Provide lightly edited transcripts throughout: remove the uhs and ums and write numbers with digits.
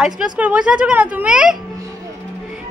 আইস close করে বসে আছো কেন তুমি?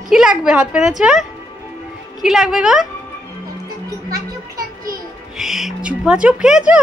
কি লাগবে? হাত পেতেছো? কি লাগবে গো? চুপা চুপ খেয়েছো?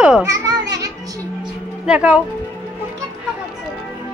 দেখাও।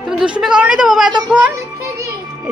তুমি দুষ্টুমি করোনি তো বাবা এতক্ষণ?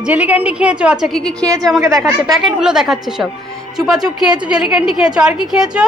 জেলি ক্যান্ডি খেয়েছো? আচ্ছা কি কি খেয়েছো আমাকে দেখাচ্ছে, প্যাকেটগুলো দেখাচ্ছে সব। চুপা চুপ খেয়েছো, জেলি ক্যান্ডি খেয়েছো, আর কি খেয়েছো?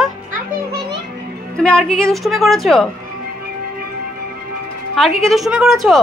তুমি আর কি কি দুষ্টুমি করেছো? আর কি কি দুষ্টুমি করেছো?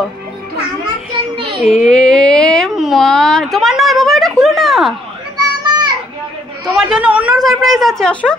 এ মা, তোমার নয় বাবা, এটা খুলো না। তোমার জন্য অন্য সারপ্রাইজ আছে, আসো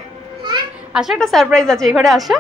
আসো, একটা সারপ্রাইজ আছে, এই ঘরে আসো।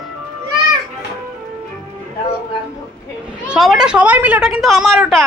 সবাইটা সবাই মিলে, ওটা কিন্তু আমার, ওটা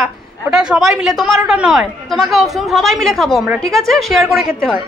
ওটা সবাই মিলে, তোমার ওটা নয়। তোমাকে সবাই মিলে খাবো আমরা, ঠিক আছে? শেয়ার করে খেতে হয়।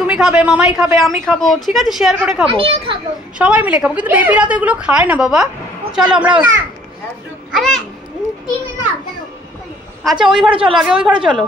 তুমি খাবে, মামাই খাবে, আমি খাবো, ঠিক আছে? শেয়ার করে খাবো, সবাই মিলে খাবো। কিন্তু বেবিরা তো এগুলো খায় না বাবা। চলো আমরা, আচ্ছা ওই ঘরে চলো, আগে ওই ঘরে চলো।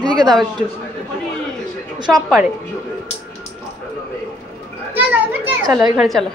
দিদিকে দাও একটু, সব পারে। চলো ওই ঘরে চলো।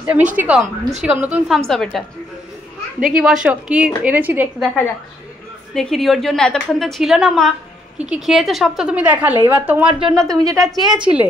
এটা মিষ্টি কম, মিষ্টি কম, নতুন থামস আপ এটা। দেখি বসো, কি এনেছি দেখা যাক। দেখি রিওর জন্য, এতক্ষণ তো ছিল না মা, কি কি খেয়েছে সব তো তুমি দেখালে। এবার তোমার জন্য তুমি যেটা চেয়েছিলে,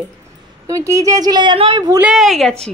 তুমি কি চেয়েছিলে জানো? আমি ভুলেই গেছি।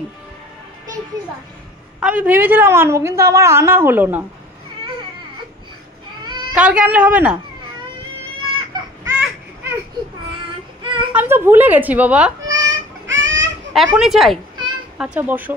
আমি ভেবেছিলাম আনবো, কিন্তু আমার আনা হলো না। কালকে আনলে হবে না? আমি তো ভুলে গেছি বাবা, এখনই চাই। আচ্ছা বসো,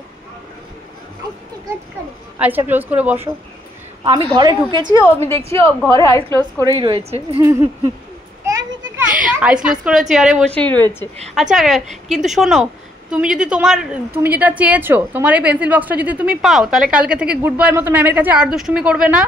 আইসটা ক্লোজ করে বসো। আমি ঘরে ঢুকেছি, আমি দেখছি ও ঘরে আইস ক্লোজ করেই রয়েছে। আইস ক্লোজ করে চেয়ারে বসেই রয়েছে। আচ্ছা কিন্তু শোনো, তুমি যেটা চেয়েছো, তোমার এই পেন্সিল বক্সটা যদি তুমি পাও, তাহলে কালকে থেকে গুড বয়ের মতো ম্যামের কাছে আর দুষ্টুমি করবে না?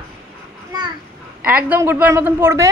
একদম গুড বয়ের মতন পড়বে?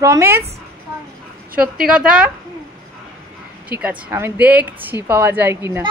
প্রমিস? সত্যি কথা? ঠিক আছে, আমি দেখছি পাওয়া যায় কিনা।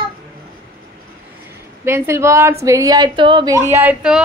পেন্সিল বক্স বেরিয়ে আয় তো, বেরিয়ে আয় তো।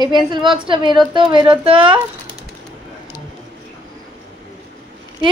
এই পেন্সিল বক্সটা বেরোতো, বেরোতো।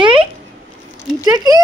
এই এটা কি?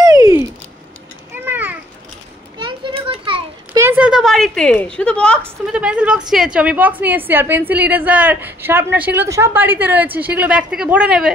পেন্সিল তো বাড়িতে, শুধু বক্স। তুমি তো পেন্সিল বক্স চেয়েছো, আমি বক্স নিয়ে এসেছি। আর পেন্সিল, ইরেজার, শার্পনার, সেগুলো তো সব বাড়িতে রয়েছে, সেগুলো ব্যাগ থেকে ভরে নেবে।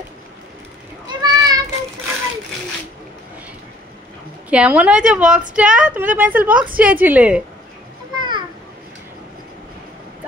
কেমন হয়েছে বক্সটা? তুমি তো পেন্সিল বক্স চেয়েছিলে।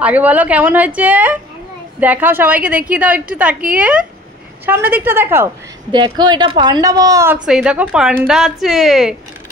আগে বলো কেমন হয়েছে, দেখাও, সবাইকে দেখিয়ে দাও একটু তাকিয়ে। সামনের দিকটা দেখাও। দেখো এটা পান্ডা বক্স, এই দেখো পান্ডা আছে।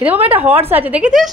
এই বাবা এটা হর্স আছে, দেখেছিস?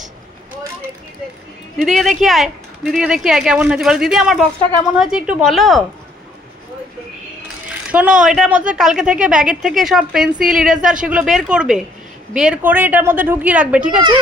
দিদিকে দেখি আয়, দিদিকে দেখি আয়, কেমন হয়েছে বলো। দিদি আমার বক্সটা কেমন হয়েছে একটু বলো। শোনো, এটার মধ্যে কালকে থেকে ব্যাগের থেকে সব পেন্সিল, ইরেজার সেগুলো বের করবে, বের করে এটার মধ্যে ঢুকিয়ে রাখবে, ঠিক আছে?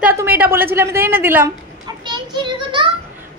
তা তুমি এটা বলেছিলে, আমি তো এনে দিলাম।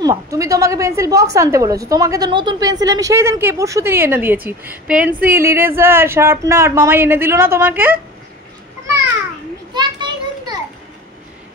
মা, তুমি তো আমাকে পেন্সিল বক্স আনতে বলেছো। তোমাকে তো নতুন পেন্সিল আমি সেই দিনকে পরশু দিনই এনে দিয়েছি। পেন্সিল, ইরেজার, শার্পনার মামাই এনে দিল না তোমাকে?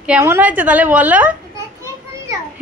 কেমন হয়েছে তাহলে বলো?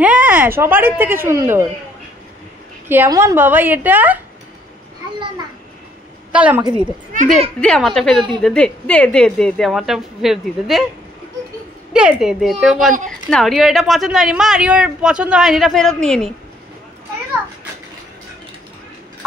হ্যাঁ, সবারই থেকে সুন্দর। কেমন বাবা এটা? তাহলে আমাকে দিয়ে দে, দে দে, আমারটা ফেরত দিয়ে দে, দে দে দে দে দে, আমারটা ফেরত দিয়ে দে, দে দে দে দে। তো না, রিও এটা পছন্দ হয়নি মা, রিওর পছন্দ হয়নি, এটা ফেরত নিয়ে নি।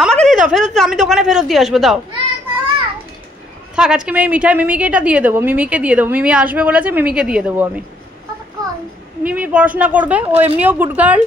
আমাকে দিয়ে দাও, ফেরত আমি দোকানে ফেরত দিয়ে আসবো। দাও থাক, আজকে আমি মিঠাই মিমিকে এটা দিয়ে দেবো, মিমিকে দিয়ে দেবো। মিমি আসবে বলেছে, মিমিকে দিয়ে দেবো আমি। মিমি পড়াশোনা করবে, ও এমনিও গুড গার্ল,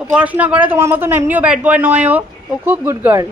ও পড়াশোনা করে, তোমার মতন এমনিও ব্যাড বয় নয়, ও খুব গুড গার্ল।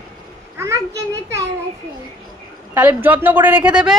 তাহলে যত্ন করে রেখে দেবে।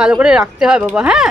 ভালো করে রাখতে হয় বাবা। হ্যাঁ,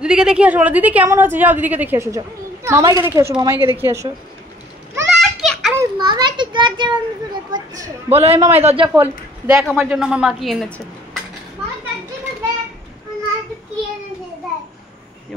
দিদিকে দেখে আসো, বলো দিদি কেমন হচ্ছে। যাও দিদিকে দেখে আসো, যাও মামাইকে দেখে আসো, মামাইকে দেখে আসো। বলো এই মামাই দরজা খোল, দেখ আমার জন্য আমার মা কি এনেছে।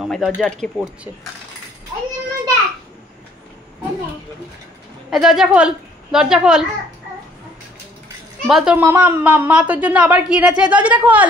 মামাই দরজা আটকে পড়ছে। এই দরজা খোল, দরজা খোল। বল তোর মা তোর জন্য আবার কি এনেছে, দরজাটা খোল।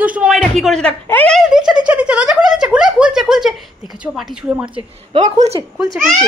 দুষ্টু মামাইটা কি করেছে দেখ। এই দিচ্ছে দিচ্ছে দিচ্ছে, দরজা খুলে দিচ্ছে, খুলছে খুলছে। দেখেছো বাটি ছুঁড়ে মারছে বাবা। খুলছে খুলছে খুলছে।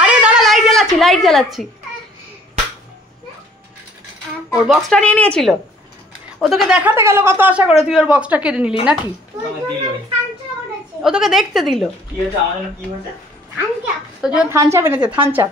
আরে দাঁড়া, লাইট জ্বালাচ্ছি, লাইট জ্বালাচ্ছি। ওর বক্সটা নিয়ে নিয়েছিল। ও তোকে দেখাতে গেল কত আশা করে, তুই ওর বক্সটা কেড়ে নিলি নাকি? ও তোকে দেখতে দিল। তোর জন্য থানচাপ এনেছে, থানচাপ।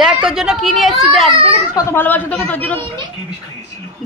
দেখ তোর জন্য কি নিয়ে এসেছি, দেখ দেখেছিস কত ভালোবাসে তোকে, তোর জন্য।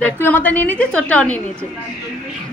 দেখ তুই আমারটা নিয়ে নিয়েছিস, তোরটাও নিয়ে নিয়েছে।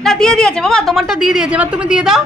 না দিয়ে দিয়েছে বাবা, তোমারটা দিয়ে দিয়েছে, এবার তুমি দিয়ে দাও,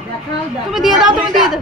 তুমি দিয়ে দাও, তুমি দিয়ে দাও।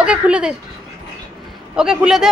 ওকে খুলে দে, ওকে খুলে দে,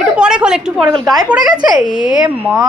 একটু পরে খোল, একটু পরে খোল। গায়ে পড়ে গেছে, এ মা,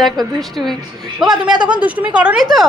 দেখো দুষ্টুমি। বাবা তুমি এতক্ষণ দুষ্টুমি করনি তো?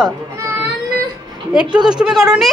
একটু দুষ্টুমি করনি?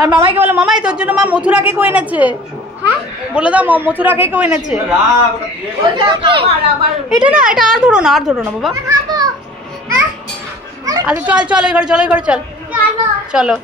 আর মামাইকে বলো, মামাই তোর জন্য মা মথুরা কেক এনেছে। বলে দাও মথুরা কেক এনেছে। এটা না, এটা আর ধরো না, আর ধরো না বাবা। আচ্ছা চল চল, এই ঘরে চল, এই ঘরে চল, চলো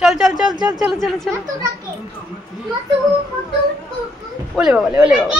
চল চল চল চল চলো চলো চলো। ওলে বাবা, ওলে বাবা,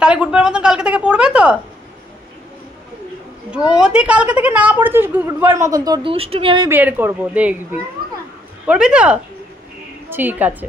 তাহলে গুডবার মতন কালকে থেকে পড়বে তো? যদি কালকে থেকে না পড়েছিস গুডবার মতন, তোর দুষ্টুমি আমি বের করবো, দেখবি। করবি তো? ঠিক আছে।